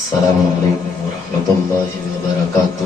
السلام علیکم ورحمۃ اللہ وبرکاتہ۔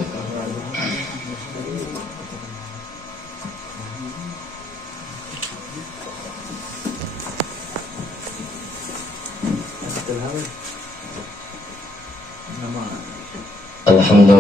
الحمد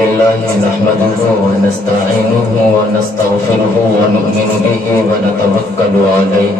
للہ نحمده ونستعینه ونستغفره ونؤمن به ونتوکل علیہ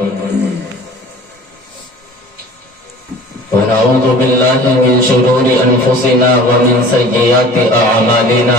ونعوذ باللہ من شرور انفسنا ومن سیئات اعمالنا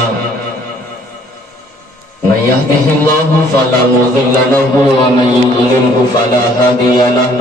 من يهده الله فلا مضل له ومن يضلله فلا هادي له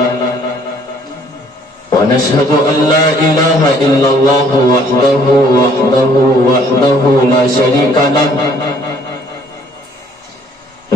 ونشهد أن لا إله إلا الله وحده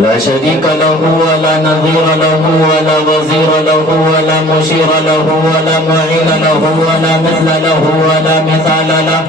لا شريك له ولا نظير له ولا وزير له ولا مشير له ولا معين له ولا مثل له ولا مثال له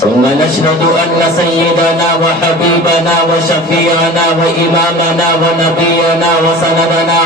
ثم نشهد أن سيدنا وحبيبنا وشفيعنا وإمامنا ونبينا وسندنا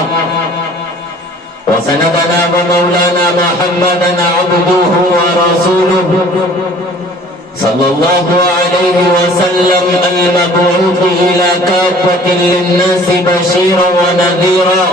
ومولانا محمدا عبده ورسوله صلى الله عليه وسلم المبعوث إلى كافة للناس بشيرا ونذيرا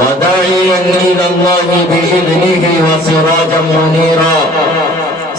وداعيا إلى الله بإذنه وسراجا منيرا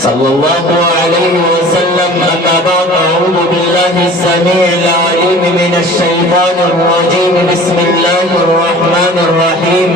صلى الله عليه وسلم. أما بعد، أعوذ بالله السميع العليم من الشيطان الرجيم. بسم الله الرحمن الرحيم.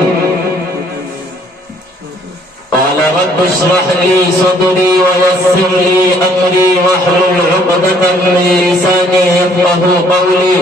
قال رب اشرح لي صدري ويسر لي أمري واحلل عقدة من لساني يفقهوا قولي.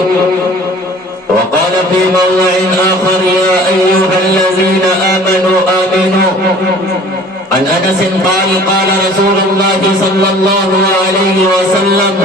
وقال في موضع آخر: يا أيها الذين آمنوا آمنوا. عن أنس قال: قال رسول الله صلى الله عليه وسلم: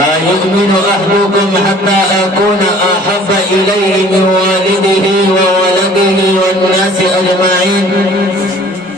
لا يؤمن أحدكم حتى أكون أحب إليه من والده وولده والناس أجمعين.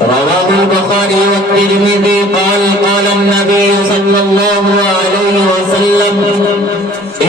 رواه البخاري والترمذي. قال النبي صلى الله عليه وسلم: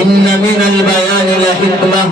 إن من البيان لحكمة.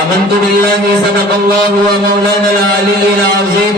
آمنت بالله صدق الله ومولانا العلي العظيم،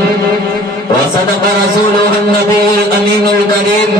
وصدق رسوله النبي الأمين الكريم،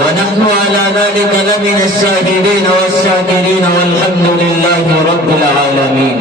ونحن على ذلك لمن الشاهدين والشاكرين، والحمد لله رب العالمين.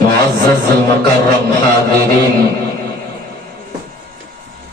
معزز مکرم حاضرین،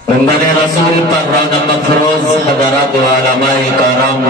منبر رسول پر رونق افروز حضرات و علماء کرام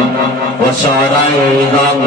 و شعراء عظام،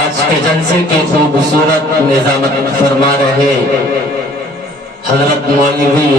آج کے جلسے کی خوبصورت نظامت فرما رہے حضرت مولوی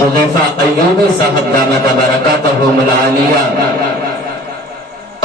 حذیفہ ایوبی صاحب دامت برکاتہم العالیہ،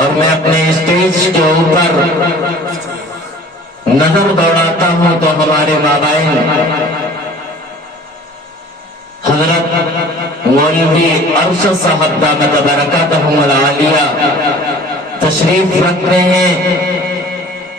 اور میں اپنے اسٹیج کے اوپر نظر دوڑاتا ہوں تو ہمارے مابین حضرت مولوی ارشد صاحب دامت برکاتہم العالیہ تشریف رکھتے ہیں۔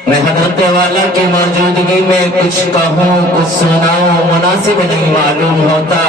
میں حضرت والا کی موجودگی میں کچھ کہوں کچھ سناؤں مناسب نہیں معلوم ہوتا،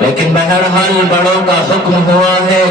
لیکن بہرحال بڑوں کا حکم ہوا ہے،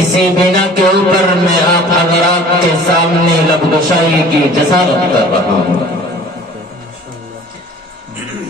اسی بنا کے اوپر میں آپ حضرات کے سامنے لب گشائی کی جسارت کر رہا ہوں۔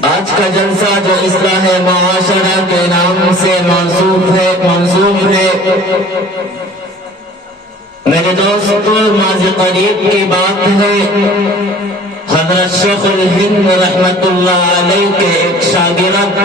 آج کا جلسہ جو اصلاح معاشرہ کے نام سے منسوب ہے، میرے دوستو ماضی قریب کی بات ہے، حضرت شیخ الہند رحمت اللہ علیہ کے ایک شاگرد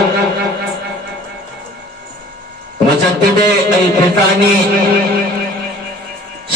مجدد الفتانی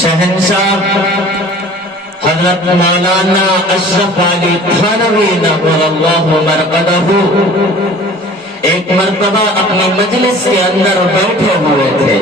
شہنشاہ حضرت مولانا اشرف علی تھانوی نور اللہ مرقدہ ایک مرتبہ اپنی مجلس کے اندر بیٹھے ہوئے تھے۔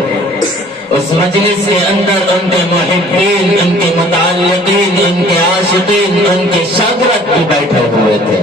اس مجلس کے اندر ان کے محبین، ان کے متعلقین، ان کے عاشقین، ان کے شاگرد بھی بیٹھے ہوئے تھے۔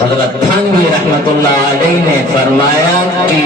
حضرت تھانوی رحمت اللہ علیہ نے فرمایا کہ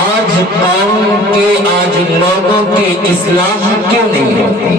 آج قوم کی، آج لوگوں کی اصلاح کیوں نہیں ہوتی؟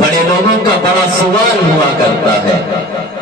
بڑے لوگوں کا بڑا سوال ہوا کرتا ہے۔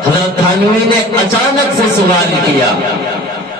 حضرت تھانوی نے اچانک سے سوال کیا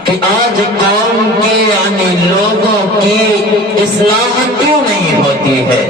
کہ کہ آج قوم کی یعنی لوگوں کی اصلاح کیوں نہیں ہوتی ہے؟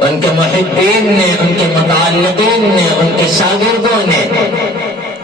ان کے محبین نے، ان کے متعلقین نے، ان کے شاگردوں نے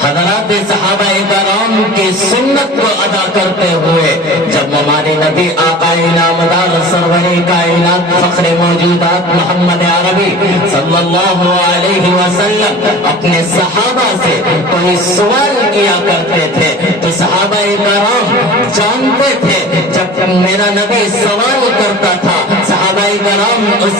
حضرات صحابہ کرام کی سنت کو ادا کرتے ہوئے جب ہمارے نبی آقا نامدار سرور کائنات فخر موجودات محمد عربی صلی اللہ علیہ وسلم اپنے صحابہ سے کوئی سوال کیا کرتے تھے تو صحابہ کرام جانتے تھے جب میرا نبی سوال کرتا تھا صحابہ کرام اس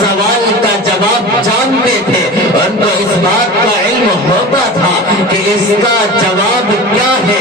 سوال کا جواب جانتے تھے، ان کو اس بات کا علم ہوتا تھا کہ اس کا جواب کیا ہے،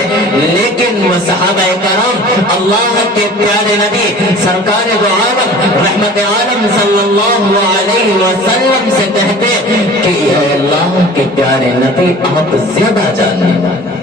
لیکن وہ صحابہ کرام اللہ کے پیارے نبی سرکار دو عالم رحمت عالم صلی اللہ علیہ وسلم سے کہتے کہ اے اللہ کے پیارے نبی آپ زیادہ جاننے والے۔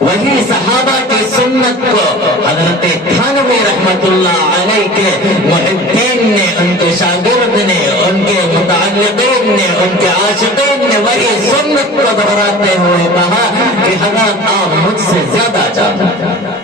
وہی صحابہ کی سنت کو حضرت تھانوی رحمت اللہ علیہ کے محبین نے، ان کے شاگرد نے، ان کے متعلقین نے، ان کے عاشقین نے وہی سنت کو دہراتے ہوئے کہا کہ حضرت آپ مجھ سے زیادہ جانتے ہیں۔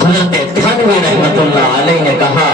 حضرت تھانوی رحمت اللہ علیہ نے کہا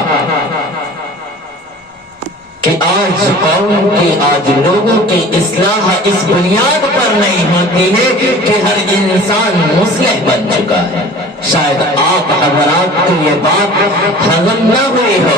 کہ آج قوم کی، آج لوگوں کی اصلاح اس بنیاد پر نہیں ہوتی ہے کہ ہر انسان مصلح بن چکا ہے۔ شاید آپ حضرات کو یہ بات ہضم نہ ہوئی ہو،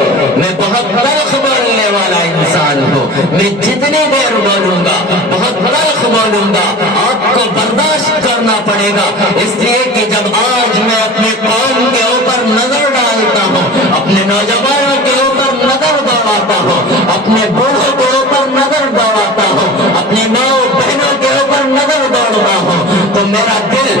میں بہت تلخ بولنے والا انسان ہوں، میں جتنی دیر بولوں گا بہت تلخ بولوں گا، آپ کو برداشت کرنا پڑے گا، اس لیے کہ جب آج میں اپنی قوم کے اوپر نظر ڈالتا ہوں، اپنے نوجوانوں کے اوپر نظر دوڑاتا ہوں، اپنے بوڑھوں کے اوپر نظر دوڑاتا ہوں، اپنی ماؤں بہنوں کے اوپر نظر دوڑتا ہوں، تو میرا دل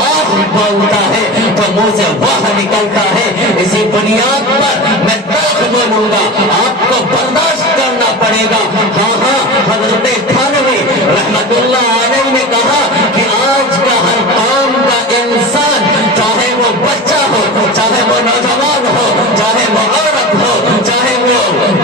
آہ بولتا ہے تو منہ سے واہ نکلتا ہے۔ اسی بنیاد پر میں تلخ بولوں گا، آپ کو برداشت کرنا پڑے گا۔ ہاں ہاں، حضرت تھانوی رحمت اللہ علیہ نے کہا کہ آج کا ہر قوم کا انسان، چاہے وہ بچہ ہو، چاہے وہ نوجوان ہو، چاہے وہ عورت ہو، چاہے وہ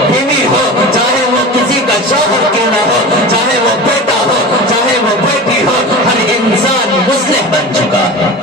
بیوی ہو، چاہے وہ کسی کا شوہر کیوں نہ ہو، چاہے وہ بیٹا ہو، چاہے وہ بیٹی ہو، ہر انسان مصلح بن چکا ہے۔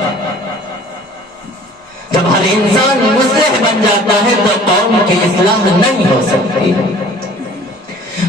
جب ہر انسان مصلح بن جاتا ہے تو قوم کی اصلاح نہیں ہو سکتی۔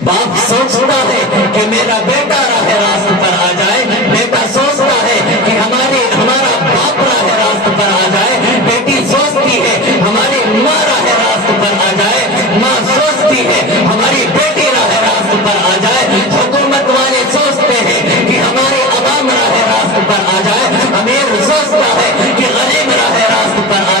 باپ سوچتا ہے کہ میرا بیٹا راہ راست پر آ جائے، بیٹا سوچتا ہے کہ ہمارا باپ راہ راست پر آ جائے، بیٹی سوچتی ہے ہماری ماں راہ راست پر آ جائے، ماں سوچتی ہے ہماری بیٹی راہ راست پر آ جائے، حکومت والے سوچتے ہیں کہ ہمارے عوام راہ راست پر آ جائے، امیر سوچتا ہے کہ غریب راہ راست پر آ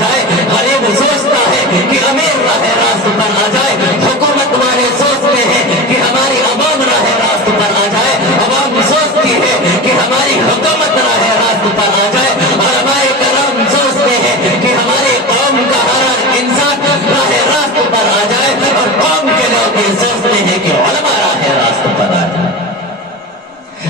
جائے، غریب سوچتا ہے کہ امیر راہ راست پر آ جائے، حکومت والے سوچتے ہیں کہ ہماری عوام راہ راست پر آ جائے، عوام سوچتی ہے کہ ہماری حکومت راہ راست پر آ جائے، علماء کرام سوچتے ہیں کہ ہماری قوم کا ہر انسان راہ راست پر آ جائے، اور قوم کے لوگ یہ سوچتے ہیں کہ علماء راہ راست پر آ جائے۔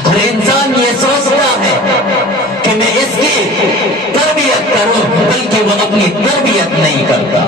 ہر انسان یہ سوچتا ہے کہ میں اس کی تربیت کروں، بلکہ وہ اپنی تربیت نہیں کرتا،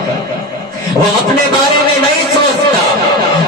وہ اپنے بارے میں نہیں سوچتا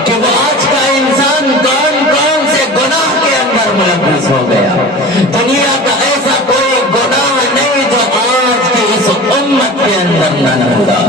کہ وہ آج کا انسان کون کون سے گناہ کے اندر ملوث ہو گیا۔ دنیا کا ایسا کوئی گناہ نہیں جو آج کی اس امت کے اندر نہ ہوگا۔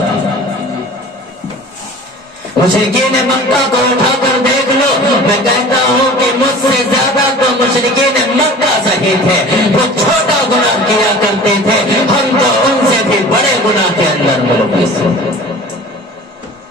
مشرکین مکہ کو اٹھا کر دیکھ لو، میں کہتا ہوں کہ مجھ سے زیادہ تو مشرکین مکہ صحیح تھے، وہ چھوٹا گناہ کیا کرتے تھے، ہم تو ان سے بھی بڑے گناہ کے اندر ملوث ہوتے۔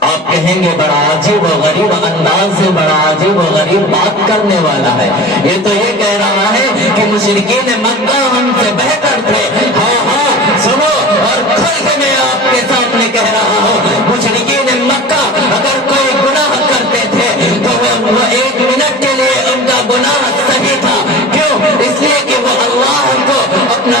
آپ کہیں گے بڑا عجیب و غریب انداز سے، بڑا عجیب و غریب بات کرنے والا ہے، یہ تو یہ کہہ رہا ہے کہ مشرکین مکہ ہم سے بہتر تھے۔ ہاں ہاں سنو، اور کھل کے میں آپ کے سامنے کہہ رہا ہوں، مشرکین مکہ اگر کوئی گناہ کرتے تھے تو وہ ایک منٹ کے لیے ان کا گناہ صحیح تھا۔ کیوں؟ اس لیے کہ وہ اللہ کو اپنا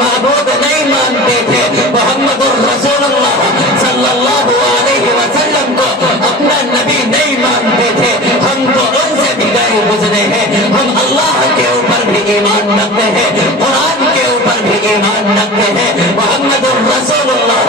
معبود نہیں مانتے تھے، محمد الرسول اللہ صلی اللہ علیہ وسلم کو اپنا نبی نہیں مانتے تھے۔ ہم تو ان سے بھی گئے گزرے ہیں، ہم اللہ کے اوپر بھی ایمان رکھتے ہیں، قرآن کے اوپر بھی ایمان رکھتے ہیں، محمد الرسول اللہ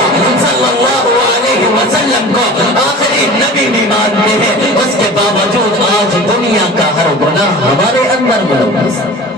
صلی اللہ علیہ وسلم کو آخری نبی بھی مانتے ہیں، اس کے باوجود آج دنیا کا ہر گناہ ہمارے اندر ملوث ہے۔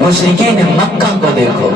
مشرکین مکہ کو دیکھو،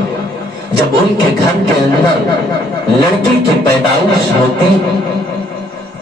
جب ان کے گھر کے اندر لڑکی کی پیدائش ہوتی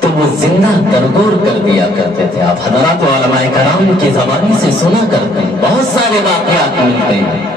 تو وہ زندہ درگور کر دیا کرتے تھے. آپ حضرات و علماء کرام کی زبانی سے سنا کرتے ہیں, بہت سارے واقعات ملتے ہیں.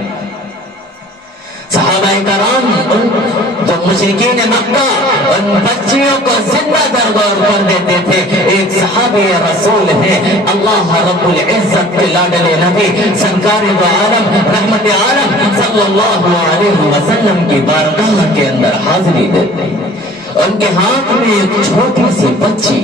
صحابہ کرام جو مشرکین مکہ ان بچیوں کو زندہ درگور کر دیتے تھے. ایک صحابی رسول ہے, اللہ رب العزت کے لاڈلے نبی سرکار دو عالم رحمت عالم صلی اللہ علیہ وسلم کی بارگاہ کے اندر حاضری دیتے ہیں. ان کے ہاتھ میں ایک چھوٹی سی بچی,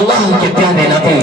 اللہ کے پیارے نبی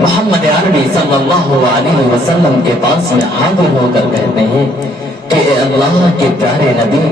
محمد عربی صلی اللہ علیہ وسلم کے پاس میں حاضر ہو کر کہتے ہیں کہ اے اللہ کے پیارے نبی,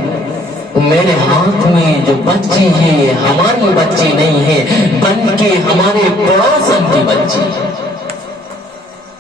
میرے ہاتھ میں جو بچی ہے ہماری بچی نہیں ہے بلکہ ہمارے پڑوسن کی بچی ہے.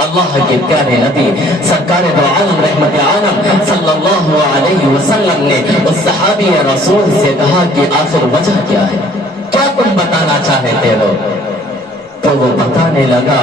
اللہ کے پیارے نبی سرکار دو عالم رحمت عالم صلی اللہ علیہ وسلم نے اس صحابی رسول سے کہا کہ آخر وجہ کیا ہے, کیا تم بتانا چاہتے ہو؟ تو وہ بتانے لگا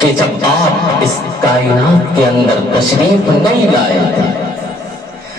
کہ جب آپ اس کائنات کے اندر تشریف نہیں لائے تھے,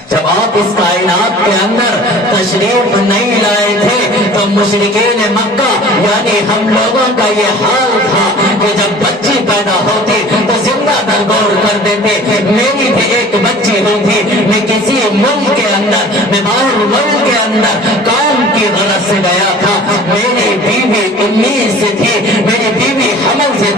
جب آپ اس کائنات کے اندر تشریف نہیں لائے تھے تو مشرکین مکہ یعنی ہم لوگوں کا یہ حال تھا کہ جب بچی پیدا ہوتی تو زندہ درگور کر دیتے. میری بھی ایک بچی ہوئی تھی, میں کسی ملک کے اندر, میں باہر ملک کے اندر کام کی غرض سے گیا تھا. میری بیوی امید سے تھی, میری بیوی حمل سے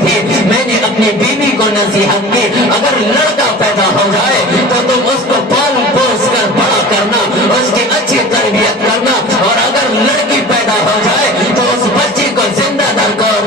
تھی. میں نے اپنی بیوی کو نصیحت کی, اگر لڑکا پیدا ہو جائے تو تم اس کو پال پوس کر بڑا کرنا, اس کی اچھی تربیت کرنا, اور اگر لڑکی پیدا ہو جائے تو اس بچی کو زندہ درگور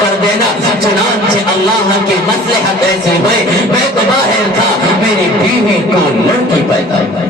کر دینا. چنانچہ اللہ کی مصلحت ایسی ہوئی, میں تو باہر تھا, میری بیوی کو لڑکی پیدا ہوئی,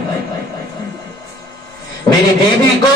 میری بیوی کو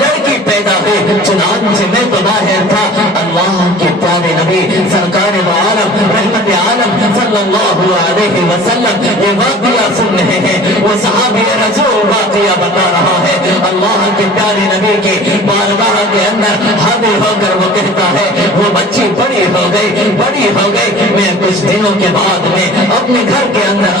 لڑکی پیدا ہوئی. چنانچہ میں تو باہر تھا. اللہ کے پیارے نبی سرکار دو عالم رحمت عالم صلی اللہ علیہ وسلم یہ واقعہ سن رہے ہیں. وہ صحابی رسول واقعہ بتا رہا ہے. اللہ کے پیارے نبی کی بارگاہ کے اندر حاضر ہو کر وہ کہتا ہے وہ بچی بڑی ہو گئی, بڑی ہو گئی. میں کچھ دنوں کے بعد میں اپنے گھر کے اندر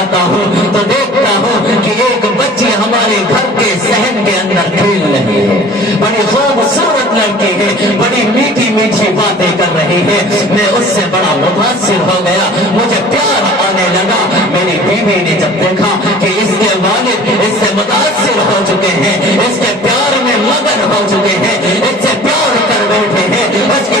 آتا ہوں تو دیکھتا ہوں کہ ایک بچی ہمارے گھر کے صحن کے اندر کھیل رہی ہے. بڑی خوبصورت لڑکی ہے, بڑی میٹھی میٹھی باتیں کر رہی ہے. میں اس سے بڑا متاثر ہو گیا, مجھے پیار آنے لگا. میری بیوی نے جب دیکھا کہ اس کے والد اس سے متاثر ہو چکے ہیں, اس کے پیار میں مگن ہو چکے ہیں, اس سے پیار کر بیٹھے ہیں, اس کی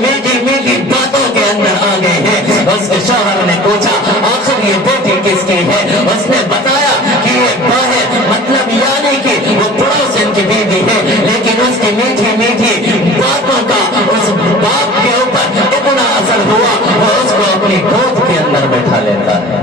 میٹھی میٹھی باتوں کے اندر آ گئے ہیں. اس کے شوہر نے پوچھا آخر یہ بیٹی کس کی ہے؟ اس نے بتایا کہ یہ باہر مطلب یعنی کہ وہ پڑوسن کی بیوی ہے, لیکن اس کی میٹھی میٹھی باتوں کا اس باپ کے اوپر اتنا اثر ہوا وہ اس کو اپنی گود کے اندر بٹھا لیتا ہے.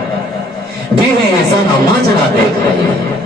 بیوی یہ سارا ماجرا دیکھ رہی ہے.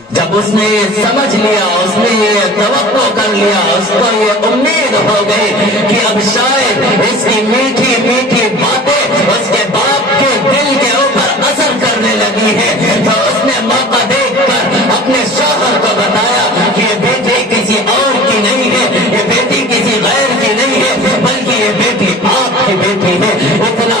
جب اس نے یہ سمجھ لیا, اس نے یہ توقع کر لیا, اس کو یہ امید ہو گئی کہ اب شاید اس کی میٹھی میٹھی باتیں اس کے باپ کے دل کے اوپر اثر کرنے لگی ہے, تو اس نے موقع دیکھ کر اپنے شوہر کو بتایا کہ یہ بیٹی کسی اور کی نہیں ہے, یہ بیٹی کسی غیر کی نہیں ہے, بلکہ یہ بیٹی آپ کی بیٹی ہے. اتنا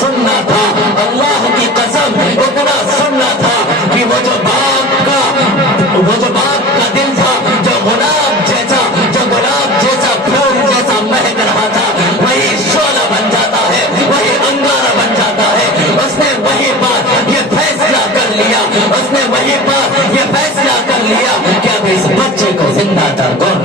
سننا تھا, اللہ کی قسم اتنا سننا تھا کہ وہ جو باپ کا دل تھا, جو گلاب جیسا پھول جیسا مہک رہا تھا, وہی شعلہ بن جاتا ہے, وہی انگارہ بن جاتا ہے. اس نے وہی بات یہ فیصلہ کر لیا, اس نے وہی بات یہ فیصلہ کر لیا کہ اب اس بچے کو زندہ درگور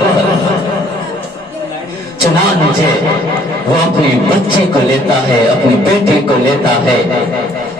کرنا. چنانچہ وہ اپنی بچی کو لیتا ہے, اپنی بیٹی کو لیتا ہے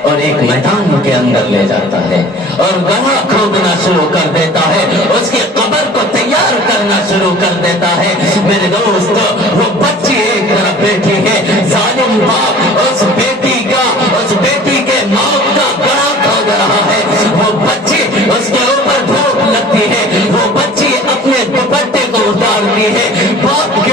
اور ایک میدان کے اندر لے جاتا ہے اور گڑھا کھودنا شروع کر دیتا ہے, اس کی قبر کو تیار کرنا شروع کر دیتا ہے. میرے دوست وہ بچی ایک طرف بیٹھی ہے, ظالم باپ اس بیٹی کے موت کا گڑھا کھود رہا ہے. وہ بچی اس کے اوپر دھوپ لگتی ہے, وہ بچی اپنے دوپٹے کو اتارتی ہے, باپ کے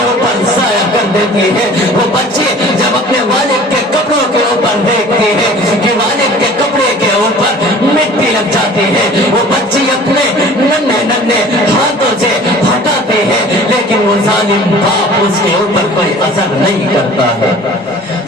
اوپر سایہ کر دیتی ہے. وہ بچی جب اپنے والد کے کپڑوں کے اوپر دیکھتی ہے کہ والد کے کپڑے کے اوپر مٹی لگ جاتی ہے, وہ بچی اپنے ننھے ہاتھوں سے ہٹاتی ہے, لیکن وہ ظالم باپ اس کے اوپر کوئی اثر نہیں کرتا ہے.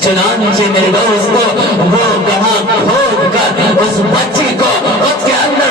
چنانچہ میرے دوستو وہ گڑھا کھود کر اس بچی کو اس کے اندر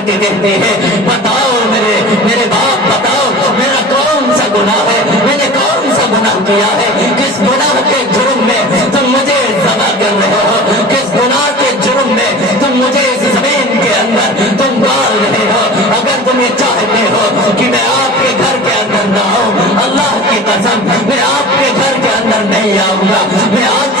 بیٹی کہتی ہے بتاؤ میرے باپ بتاؤ میرا کون سا گناہ ہے، میں نے کون سا گناہ کیا ہے، کس گناہ کے جرم میں تم مجھے ذبح کر رہے ہو، کس گناہ کے جرم میں تم مجھے اس زمین کے اندر تم ڈال رہے ہو۔ اگر تم یہ چاہتے ہو کہ میں آپ کے گھر کے اندر نہ آؤں، اللہ کی قسم میں آپ کے گھر کے اندر نہیں آؤں گا، میں آج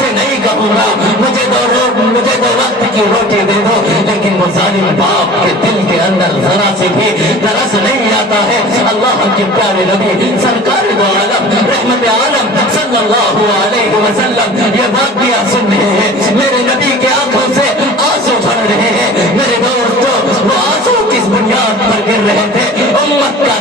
سے نہیں کہوں گا مجھے دو وقت کی روٹی دے دو، لیکن وہ ظالم باپ کے دل کے اندر ذرا سے بھی ترس نہیں آتا ہے۔ اللہ کے پیارے نبی سرکار دو عالم رحمت عالم صلی اللہ علیہ وسلم یہ واقعہ سن رہے ہیں، میرے نبی کے آنکھوں سے آنسو جھڑ رہے ہیں۔ میرے دوستو وہ آنسو کس بنیاد پر گر رہے تھے؟ امت کا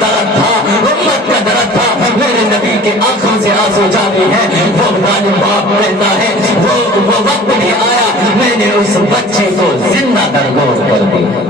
درد تھا، امت کا درد تھا۔ میرے نبی کے آنکھوں سے آنسو جاری ہے، وہ ظالم باپ کہتا ہے وہ وقت نہیں آیا، میں نے اس بچے کو زندہ درگور کر دیا۔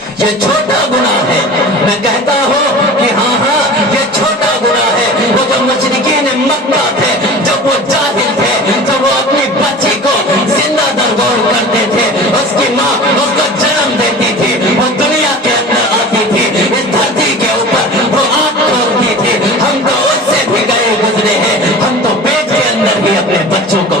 یہ چھوٹا گناہ ہے، میں کہتا ہوں کہ ہاں یہ چھوٹا گناہ ہے۔ وہ جو مشرکین مکہ تھے، جب وہ جاہل تھے، جب وہ اپنی بچی کو زندہ درگور کرتے تھے، اس کی ماں اس کو جنم دیتی تھی، وہ دنیا کے اندر آتی تھی، اس دھرتی کے اوپر وہ آنکھ کھولتی تھی۔ ہم تو اس سے بھی گئے گزرے ہیں، ہم تو پیٹ کے اندر بھی اپنے بچوں کو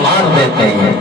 مار دیتے ہیں۔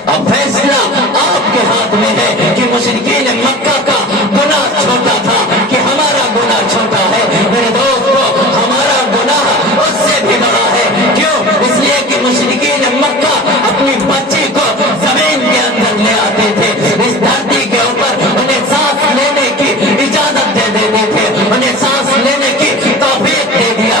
اب فیصلہ آپ کے ہاتھ میں ہے کہ مشرکین مکہ کا گناہ چھوٹا تھا کہ ہمارا گناہ چھوٹا ہے۔ میرے دوستو ہمارا گناہ اس سے بھی بڑا ہے۔ کیوں؟ اس لیے کہ مشرکین مکہ اپنی بچی کو زمین کے اندر لے آتے تھے، اس دھرتی کے اوپر انہیں سانس لینے کی اجازت دے دیتے تھے، انہیں سانس لینے کی توفیق دے دیا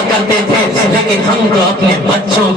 کرتے تھے، لیکن ہم تو اپنے بچوں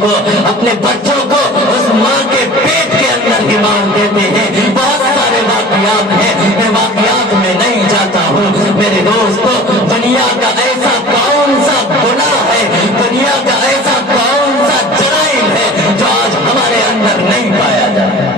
کو اس ماں کے پیٹ کے اندر ہی مار دیتے ہیں۔ بہت سارے واقعات ہیں، میں واقعات میں نہیں جاتا ہوں۔ میرے دوستو دنیا کا ایسا کون سا گناہ ہے، دنیا کا ایسا کون سا جرائم ہے جو آج ہمارے اندر نہیں پایا جاتا؟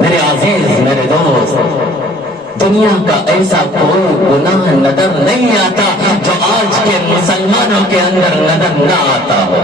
میرے عزیز میرے دوست، دنیا کا ایسا کوئی گناہ نظر نہیں آتا جو آج کے مسلمانوں کے اندر نظر نہ آتا ہو۔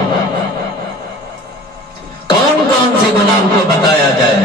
کون سے گناہ کو بتایا جائے،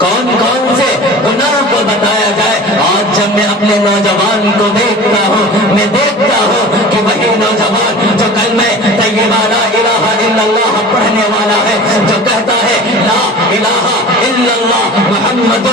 کون سے گناہ کو بتایا جائے؟ آج جب میں اپنے نوجوان کو دیکھتا ہوں، میں دیکھتا ہوں کہ وہی نوجوان جو کلمہ طیبہ لا الہ الا اللہ پڑھنے والا ہے، جو کہتا ہے لا الہ الا اللہ محمد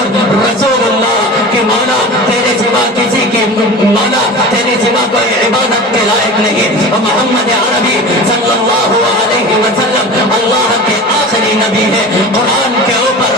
رسول اللہ کہ مولا تیرے سوا کسی کی مولا تیرے سوا کوئی عبادت کے لائق نہیں، محمد عربی صلی اللہ علیہ وسلم اللہ کے آخری نبی ہے۔ قرآن کے اوپر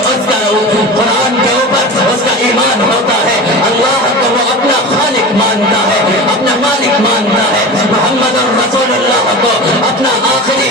اس کا ایمان ہوتا ہے، اللہ کو وہ اپنا خالق مانتا ہے، اپنا مالک مانتا ہے، محمد رسول اللہ کو اپنا آخری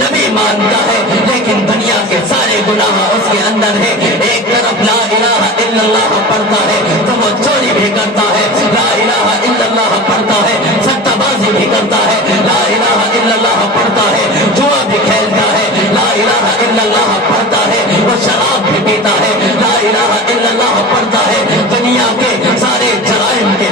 نبی مانتا ہے، لیکن دنیا کے سارے گناہ اس کے اندر ہے۔ ایک طرف لا الہ الا اللہ پڑھتا ہے تو وہ چوری بھی کرتا ہے، لا الہ الا اللہ پڑھتا ہے سٹہ بازی بھی کرتا ہے، لا الہ الا اللہ پڑھتا ہے جوا بھی کھیلتا ہے، لا الہ الا اللہ پڑھتا ہے وہ شراب بھی پیتا ہے، لا الہ الا اللہ پڑھتا ہے دنیا کے سارے جرائم کے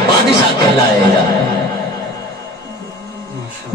بادشاہ کہلائے جائے۔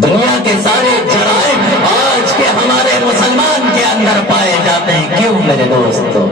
دنیا کے سارے جرائم آج کے ہمارے مسلمان کے اندر پائے جاتے ہیں۔ کیوں میرے دوستو؟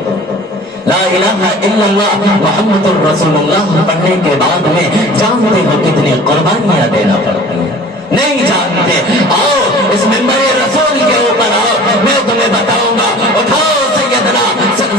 لا الہ الا اللہ محمد الرسول اللہ پڑھنے کے بعد میں جانتے ہو کتنی قربانیاں دینا پڑتی ہیں؟ نہیں جانتے؟ آؤ اس منبر رسول کے اوپر آؤ، میں تمہیں بتاؤں گا۔ اٹھاؤ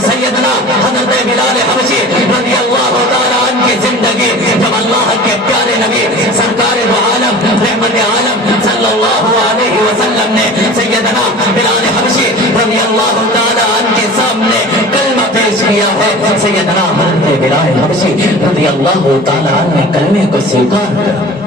سیدنا حضرت بلال حبشی رضی اللہ تعالیٰ عنہ کی زندگی، جب اللہ کے پیارے نبی سرکار دو عالم رحمت عالم صلی اللہ علیہ وسلم نے سیدنا بلال حبشی رضی اللہ تعالیٰ عنہ کے سامنے کلمہ پیش کیا ہے۔ سیدنا حضرت بلال حبشی رضی اللہ تعالیٰ عنہ نے کلمے کو سویکار کر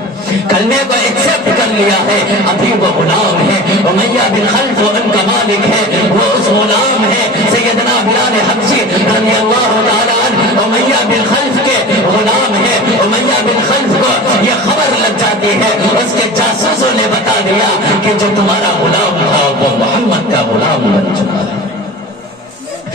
کلمے کو ایکسپٹ کر لیا ہے۔ ابھی وہ غلام ہے، امیہ بن خلف ان کا مالک ہے، وہ اس غلام ہے سیدنا بلال حبشی رضی اللہ تعالیٰ عنہ امیہ بن خلف کے غلام ہے۔ امیہ بن خلف کو یہ خبر لگ جاتی ہے، اس کے جاسوسوں نے بتا دیا کہ جو تمہارا غلام تھا وہ محمد کا غلام بن چکا ہے۔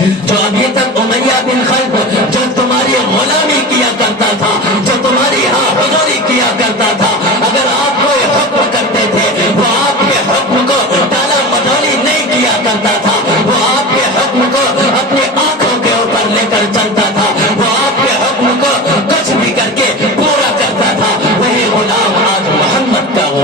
جو ابھی تک امیہ بن خلف جو تمہاری غلامی کیا کرتا تھا، جو تمہاری ہاں حضوری کیا کرتا تھا، اگر آپ کوئی حکم کرتے تھے وہ آپ کے حکم کو ٹالا مٹولی نہیں کیا کرتا تھا، وہ آپ کے حکم کو اپنی آنکھوں کے اوپر لے کر چلتا تھا، وہ آپ کے حکم کو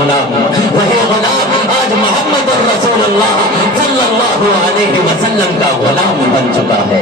غلام، وہی غلام آج محمد رسول اللہ صلی اللہ علیہ وسلم کا غلام بن چکا ہے۔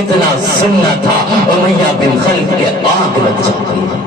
اتنا سننا تھا، امیہ بن خلف کے آگ لگ جاتی ہے،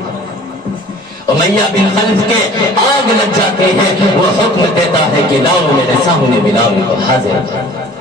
امیہ بن خلف کے آگ لگ جاتی ہے۔ وہ حکم دیتا ہے کہ لاؤ میرے سامنے بلال کو حاضر کر۔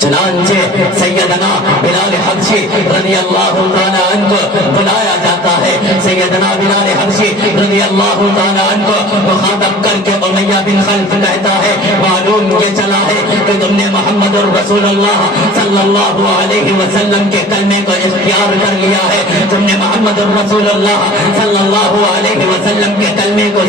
چنانچہ سیدنا بلال حبشی رضی اللہ تعالیٰ عنہ کو بلایا جاتا ہے۔ سیدنا بلال حبشی رضی اللہ تعالیٰ عنہ کو مخاطب کر کے امیہ بن خلف کہتا ہے معلوم یہ چلا ہے کہ تم نے محمد الرسول اللہ صلی اللہ علیہ وسلم کے کلمے کو اختیار کر لیا ہے، تم نے محمد الرسول اللہ صلی اللہ علیہ وسلم کے کلمے کو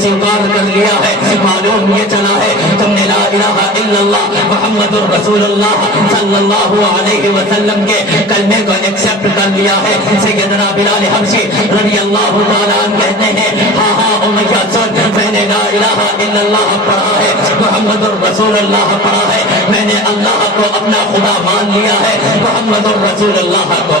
سویکار کر لیا ہے، معلوم یہ چلا ہے تم نے لا الہ الا اللہ محمد الرسول اللہ صلی اللہ علیہ وسلم کے کلمے کو ایکسپٹ کر لیا ہے۔ سیدنا بلال حبشی رضی اللہ تعالیٰ عنہ کہتے ہیں ہاں ہاں امیہ سن، میں نے لا الہ الا اللہ پڑھا ہے، محمد الرسول اللہ پڑھا ہے، میں نے اللہ کو اپنا خدا مان لیا ہے، محمد الرسول اللہ کو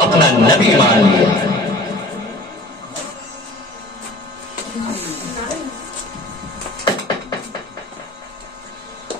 اپنا نبی مان لیا ہے۔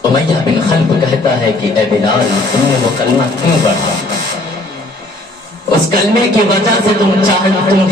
امیہ بن خلف کہتا ہے کہ اے بلال تم نے وہ کلمہ کیوں پڑھا؟ اس کلمے کی وجہ سے تم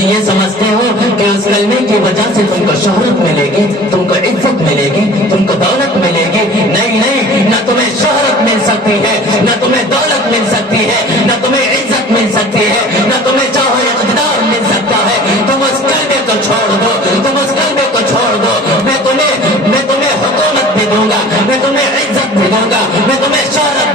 یہ سمجھتے ہو کہ اس کلمے کی وجہ سے تم کو شہرت ملے گی، تم کو عزت ملے گی، تم کو دولت ملے گی۔ نہیں نہیں، نہ تمہیں شہرت مل سکتی ہے، نہ تمہیں دولت مل سکتی ہے، نہ تمہیں عزت مل سکتی ہے، نہ تمہیں چاہو اقتدار مل سکتا ہے۔ تم اس کلمے کو چھوڑ دو، تم اس کلمے کو چھوڑ دو، میں تمہیں حکومت بھی دوں گا، میں تمہیں عزت بھی دوں گا، میں تمہیں شہرت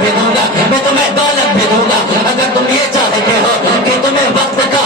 بھی دوں گا، میں تمہیں دولت بھی دوں گا۔ اگر تم یہ چاہتے ہو کہ تمہیں وقت کا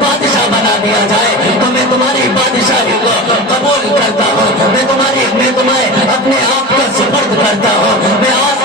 بادشاہ بنا دیا جائے تو میں تمہاری بادشاہی کو قبول کرتا ہوں، میں تمہیں اپنے آپ کو سپرد کرتا ہوں، میں آج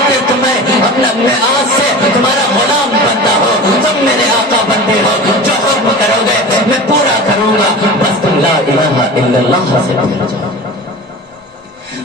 سے تمہارا غلام بنتا ہوں، تم میرے آقا بنتے ہو، جو حکم کرو گے میں پورا کروں گا، بس تم لا الہ الا اللہ سے پھر جاؤ،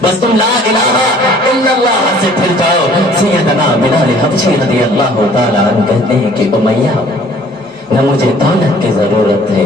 بس تم لا الہ الا اللہ سے پھر جاؤ۔ سیدنا بلال حبشی رضی اللہ تعالیٰ عنہ کہتے ہیں کہ امیہ نہ مجھے دولت کی ضرورت ہے،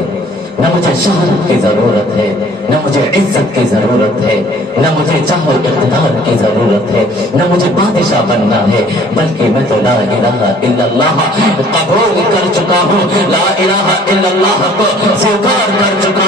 نہ مجھے شہرت کی ضرورت ہے، نہ مجھے عزت کی ضرورت ہے، نہ مجھے چاہو اقتدار کی ضرورت ہے، نہ مجھے بادشاہ بننا ہے، بلکہ میں تو لا الہ الا اللہ قبول کر چکا ہوں، لا الہ الا اللہ کو سویکار کر چکا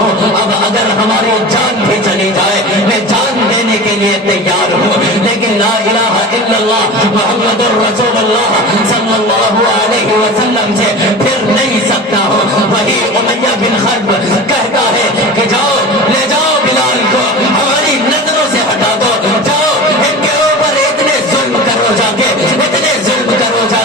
ہوں۔ اب اگر ہماری جان بھی چلی جائے میں جان دینے کے لیے تیار ہوں، لیکن لا الہ الا اللہ محمد الرسول اللہ صلی اللہ علیہ وسلم سے پھر نہیں سکتا ہوں۔ وہی امیہ بن خلف کہتا ہے کہ جاؤ لے جاؤ بلال کو، ہماری نظروں سے ہٹا دو، جاؤ ان کے اوپر اتنے ظلم کرو جا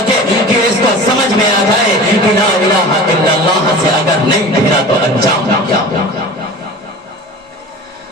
کے کہ اس کو سمجھ میں آ جائے کہ لا الہ الا اللہ سے اگر نہیں پھرا تو انجام کیا ہوگا۔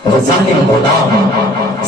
وہ ظالم غلام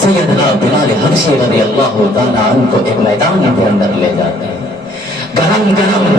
سیدنا بلال حبشی رضی اللہ تعالیٰ عنہ کو ایک میدان کے اندر لے جاتے ہیں، گرم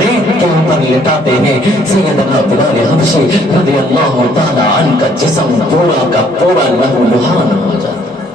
ریت کے اوپر لٹاتے ہیں۔ سیدنا بلال حبشی رضی اللہ تعالیٰ عنہ کا جسم پورا کا پورا لہو لہان ہو جاتا ہے۔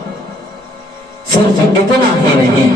صرف اتنا ہی نہیں،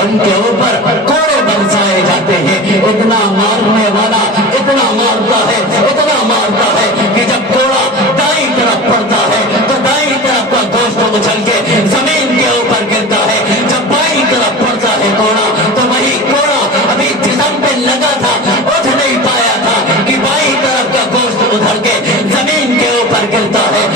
ان کے اوپر کوڑے برسائے جاتے ہیں، اتنا مارنے والا اتنا مارتا ہے کہ جب کوڑا دائیں طرف پڑتا ہے تو دائیں طرف کا گوشت اچھل کے زمین کے اوپر گرتا ہے، جب بائیں طرف پڑتا ہے کوڑا تو وہی کوڑا ابھی جسم پہ لگا تھا اٹھ نہیں پایا تھا کہ بائیں طرف کا گوشت ادھر کے زمین کے اوپر گرتا ہے۔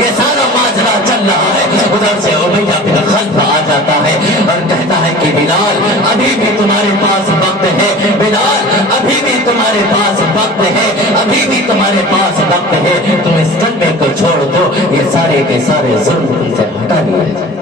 یہ سارا ماجرا چل رہا ہے، ادھر سے امیہ بن خلف آ جاتا ہے اور کہتا ہے کہ بلال ابھی بھی تمہارے پاس وقت ہے، بلال ابھی بھی تمہارے پاس وقت ہے، ابھی بھی تمہارے پاس وقت ہے، تم اس کلمے کو چھوڑ دو، یہ سارے کے سارے ظلم تم سے ہٹا لیے جائیں۔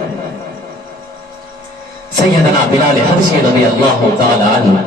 سیدنا بلال حبشی رضی اللہ تعالی عنہ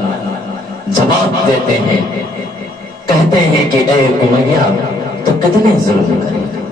جواب دیتے ہیں، کہتے ہیں کہ اے امیہ تو کتنے ظلم کرے گا،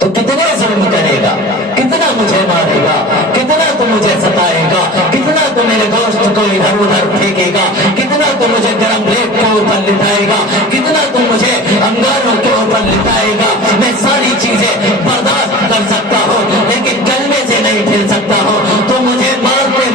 تو کتنے ظلم کرے گا، کتنا مجھے مارے گا، کتنا تو مجھے ستائے گا، کتنا تو میرے گوشت کو ادھر ادھر پھینکے گا، کتنا تو مجھے گرم ریت کے اوپر لٹائے گا، کتنا تو مجھے انگاروں کے اوپر لٹائے گا۔ میں ساری چیزیں برداشت کر سکتا ہوں لیکن کلمے سے نہیں پھر سکتا ہوں، تو مجھے مارتے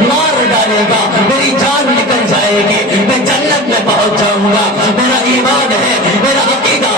مار ڈالے گا، میری جان نکل جائے گی، میں جنت میں پہنچ جاؤں گا۔ میرا ایمان ہے، میرا عقیدہ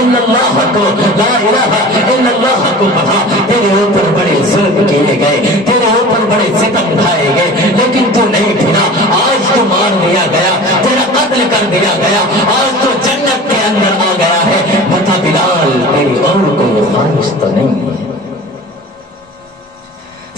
الا اللہ کو، لا الہ الا اللہ کو پڑھا، تیرے اوپر بڑے ظلم کیے گئے، تیرے اوپر بڑے ستم ڈھائے گئے، لیکن تو نہیں پھرا، آج تو مار دیا گیا، تیرا قتل کر دیا گیا، آج تو جنت کے اندر آ گیا ہے، بتا بلال تیری اور کوئی خواہش تو نہیں ہے؟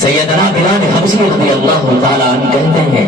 سیدنا بلال حبشی رضی اللہ تعالیٰ عنہ کہتے ہیں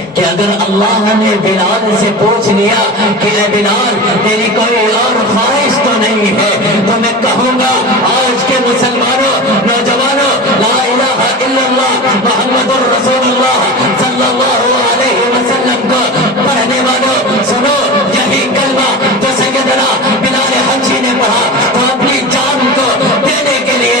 کہ اگر اللہ نے بلال سے پوچھ لیا کہ اے بلال تیری کوئی اور خواہش تو نہیں ہے، تو میں کہوں گا آج کے مسلمانوں، نوجوانوں، لا الہ الا اللہ محمد الرسول اللہ صلی اللہ علیہ وسلم کو پڑھنے والوں سنو، یہی کلمہ جو سیدنا بلال حبشی نے پڑھا تو اپنی جان کو دینے کے لیے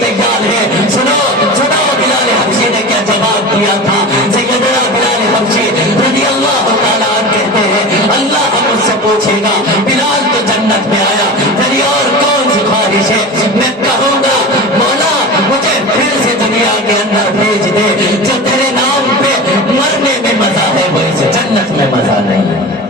تیار ہے۔ سنو سنو بلال حبشی نے کیا جواب دیا تھا۔ سیدنا بلال حبشی رضی اللہ تعالیٰ عنہ کہتے ہیں اللہ مجھ سے پوچھے گا بلال تو جنت میں آیا، تیری اور کون سی خواہش ہے؟ میں کہوں گا مولا مجھے پھر سے دنیا کے اندر بھیج دے، جو تیرے نام پہ مرنے میں مزہ ہے وہ اس جنت میں مزہ نہیں ہے۔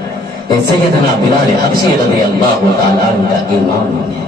یہ سیدنا بلال حبشی رضی اللہ تعالیٰ عنہ کا ایمان ہے،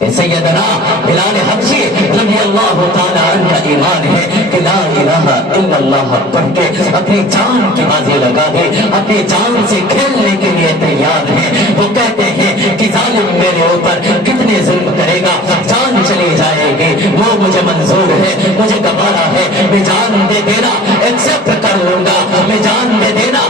یہ سیدنا بلال حبشی رضی اللہ تعالیٰ عنہ کا ایمان ہے کہ لا الہ الا اللہ پڑھ کے اپنی جان کی بازی لگا دے، اپنی جان سے کھیلنے کے لیے تیار ہے۔ وہ کہتے ہیں کہ ظالم میرے اوپر کتنے ظلم کرے گا، جان چلی جائے گی وہ مجھے منظور ہے، مجھے گوارا ہے، میں جان دے دینا ایکسپٹ کر لوں گا، میں جان دے دینا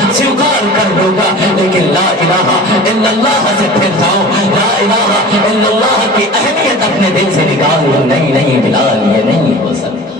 سویکار کر لوں گا، لیکن لا الہ الا اللہ سے پھر جاؤں، لا الہ الا اللہ کی اہمیت اپنے دل سے نکال لوں۔ نہیں نہیں بلال یہ نہیں ہو سکتا۔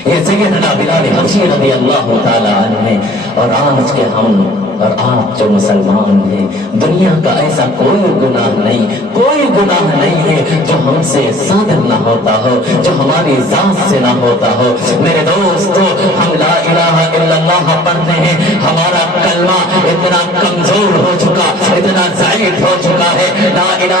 یہ سیدنا بلال حبشی رضی اللہ تعالیٰ عنہ ہے، اور آج کے ہم اور آپ جو مسلمان ہیں، دنیا کا ایسا کوئی گناہ نہیں، کوئی گناہ نہیں ہے جو ہم سے صادر نہ ہوتا ہو، جو ہماری ذات سے نہ ہوتا ہو۔ میرے دوستو ہم لا الہ الا اللہ پڑھتے ہیں، ہمارا کلمہ اتنا کمزور ہو چکا، اتنا ضعیف ہو چکا ہے، لا الہ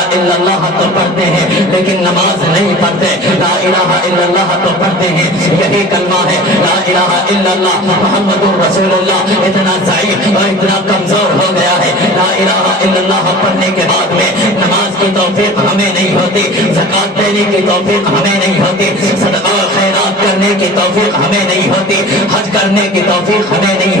الا اللہ تو پڑھتے ہیں لیکن نماز نہیں پڑھتے، لا الہ الا اللہ تو پڑھتے ہیں، یہی کلمہ ہے لا الہ الا اللہ محمد الرسول اللہ، اتنا ضعیف اور اتنا کمزور ہو گیا ہے۔ لا الہ الا اللہ پڑھنے کے بعد میں نماز کی توفیق ہمیں نہیں ہوتی، زکات دینے کی توفیق ہمیں نہیں ہوتی، صدقہ و خیرات کرنے کی توفیق ہمیں نہیں ہوتی، حج کرنے کی توفیق ہمیں نہیں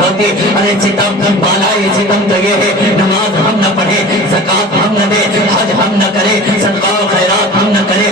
ہوتی۔ ارے ستم بالائے ستم تو یہ ہے نماز ہم نہ پڑھے، زکات ہم نہ دے، حج ہم نہ کرے، صدقہ و خیرات ہم نہ کرے،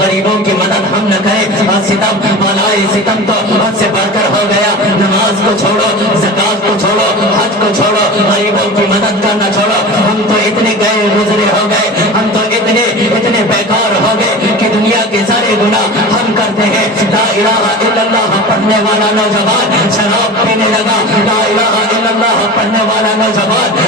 غریبوں کی مدد ہم نہ کرے، اور ستم بالائے ستم تو حد سے بڑھ کر ہو گیا۔ نماز کو چھوڑو، زکات کو چھوڑو، حج کو چھوڑو، غریبوں کی مدد کرنا چھوڑو، ہم تو اتنے گئے گزرے ہو گئے، ہم تو اتنے بیکار ہو گئے کہ دنیا کے سارے گناہ ہم کرتے ہیں۔ لا الہ الا اللہ پڑھنے والا نوجوان شراب پینے لگا، لا الہ الا اللہ پڑھنے والا نوجوان،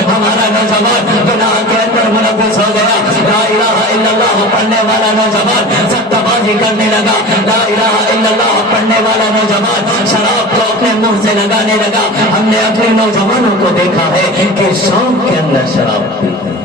ہمارا نوجوان گناہ کے اندر ملوث ہو گیا، لا الہ الا اللہ پڑھنے والا نوجوان سٹہ بازی کرنے لگا، لا الہ الا اللہ پڑھنے والا نوجوان شراب کو اپنے منہ سے لگانے لگا۔ ہم نے اپنے نوجوانوں کو دیکھا ہے کہ شوق کے اندر شراب پیتے ہیں۔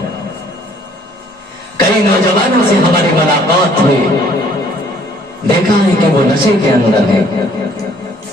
کئی نوجوانوں سے ہماری ملاقات ہوئی، دیکھا ہے کہ وہ نشے کے اندر ہے،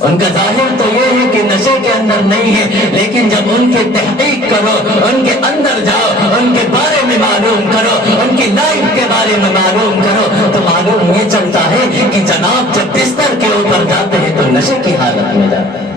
ان کا ظاہر تو یہ ہے کہ نشے کے اندر نہیں ہے، لیکن جب ان کی تحقیق کرو، ان کے اندر جاؤ، ان کے بارے میں معلوم کرو، ان کی لائف کے بارے میں معلوم کرو، تو معلوم یہ چلتا ہے کہ جناب جب بستر کے اوپر جاتے ہیں تو نشے کی حالت میں جاتے ہیں۔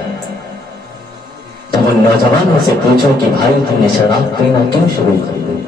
جب ان نوجوانوں سے پوچھو کہ بھائی تم نے شراب پینا کیوں شروع کر دی،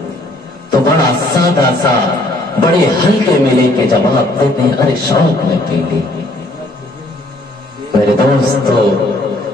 تو بڑا سادہ سا بڑے ہلکے میں لے کے جواب دیتے ہیں ارے شوق میں پی لی۔ میرے دوستو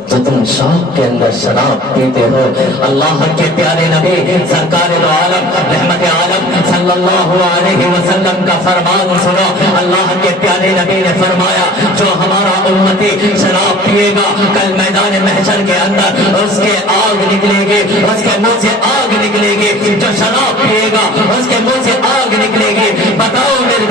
جو تم شوق کے اندر شراب پیتے ہو، اللہ کے پیارے نبی سرکار دو عالم رحمت عالم صلی اللہ علیہ وسلم کا فرمان سنو۔ اللہ کے پیارے نبی نے فرمایا جو ہمارا امتی شراب پیے گا کل میدان محشر کے اندر اس کے آگ نکلے گی، اس کے منہ سے آگ نکلے گی، جو شراب پیے گا اس کے منہ سے آگ نکلے گی۔ بتاؤ میرے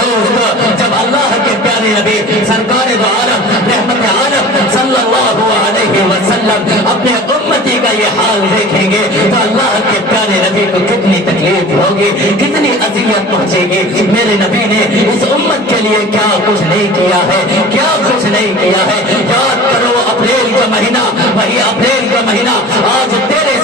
دوست جب اللہ کے پیارے نبی سرکار دو عالم رحمت عالم صلی اللہ علیہ وسلم اپنے امتی کا یہ حال دیکھیں گے تو اللہ کے پیارے نبی کو کتنی تکلیف ہوگی، کتنی اذیت پہنچے گی۔ میرے نبی نے اس امت کے لیے کیا کچھ نہیں کیا ہے، کیا کچھ نہیں کیا ہے۔ یاد کرو اپریل کا مہینہ، وہی اپریل کا مہینہ آج تیرے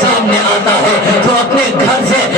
سامنے آتا ہے تو اپنے گھر سے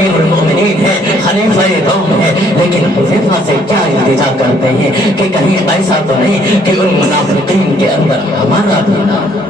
امیر المومنین ہیں، خلیفہ قوم ہے، لیکن حذیفہ سے کیا التجا کرتے ہیں کہ کہیں ایسا تو نہیں کہ ان منافقین کے اندر ہمارا بھی نام ہو؟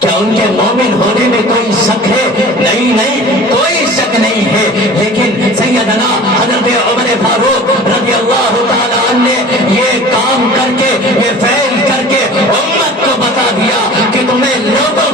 کیا ان کے مومن ہونے میں کوئی شک ہے؟ نہیں نہیں، کوئی شک نہیں ہے، لیکن سیدنا حضرت عمر فاروق رضی اللہ تعالیٰ عنہ نے یہ کام کر کے، یہ فعل کر کے امت کو بتا دیا کہ تمہیں لوگوں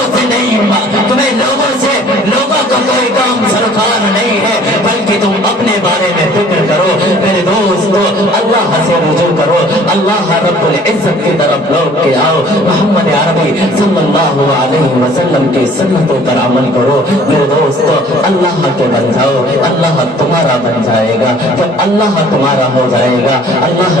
سے نہیں، تمہیں لوگوں کا کوئی کام سرکار نہیں ہے، بلکہ تم اپنے بارے میں فکر کرو۔ میرے دوستو، اللہ سے رجوع کرو، اللہ رب العزت کی طرف لوٹ کے آؤ، محمد عربی صلی اللہ علیہ وسلم کی سنتوں پر عمل کرو۔ میرے دوستو، اللہ کے بن جاؤ، اللہ تمہارا بن جائے گا۔ جب اللہ تمہارا ہو جائے گا، اللہ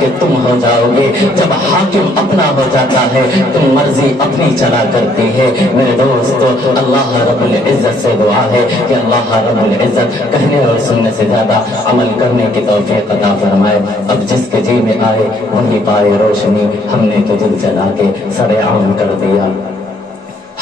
کے تم ہو جاؤ گے۔ جب حاکم اپنا ہو جاتا ہے، تم مرضی اپنی چلا کرتی ہے۔ میرے دوستو، اللہ رب العزت سے دعا ہے کہ اللہ رب العزت کہنے اور سننے سے زیادہ عمل کرنے کی توفیق عطا فرمائے۔ اب جس کے جی میں آئے وہی پائے روشنی، ہم نے تو دل جلا کے سر عام کر دیا۔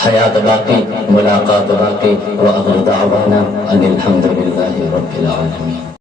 حیات باقی، ملاقات باقی، وآخر دعوانا ان الحمد للہ رب العالمین۔